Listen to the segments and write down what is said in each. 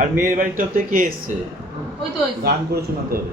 আর মেয়ের বাড়ির তরফ থেকে কে এসছে? গান করে শোনাতে হবে।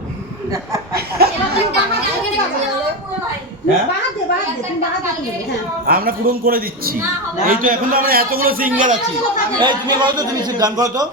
আমরা পূরণ করে দিচ্ছি। এই তো এখন তো আমরা এতগুলো সিঙ্গার আছি। এই তুমি বলো তো, তুমি গান করো তো।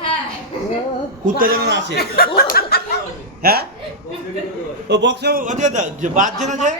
কুত্তা যেন না আসে। হ্যাঁ ও বক্স বাজছে না যে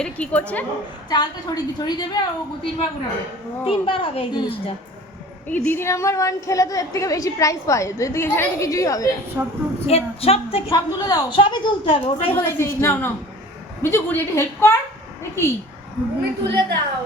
এটা কি করছে? চালটা ছড়িয়ে দেবে আর ও তিনবার ঘুরাবে। তিনবার হবে এই জিনিসটা। এই দিদি নাম্বার 1 খেলে তো এর থেকে বেশি প্রাইজ পাওয়া যেত। এর থেকে এখানে তো কিছুই হবে না। সব থেকে সব তুলে দাও, সবই তুলতে হবে, ওটাই হলো নাও নাও বিজু গুড়ি একটু হেল্প কর দেখি। তুমি তুলে দাও।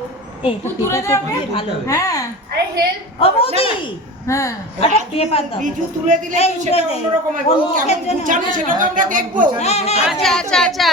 তুই তুলে দাও ভালো। হ্যাঁ আরে হেল্প ও বৌদি, হ্যাঁ আরে পেপার দাও। বিজু তুলে দিলে সেটা অন্যরকম হবে। কেমন গুছানো সেটা তো আমরা দেখবো। হ্যাঁ হ্যাঁ আচ্ছা আচ্ছা আচ্ছা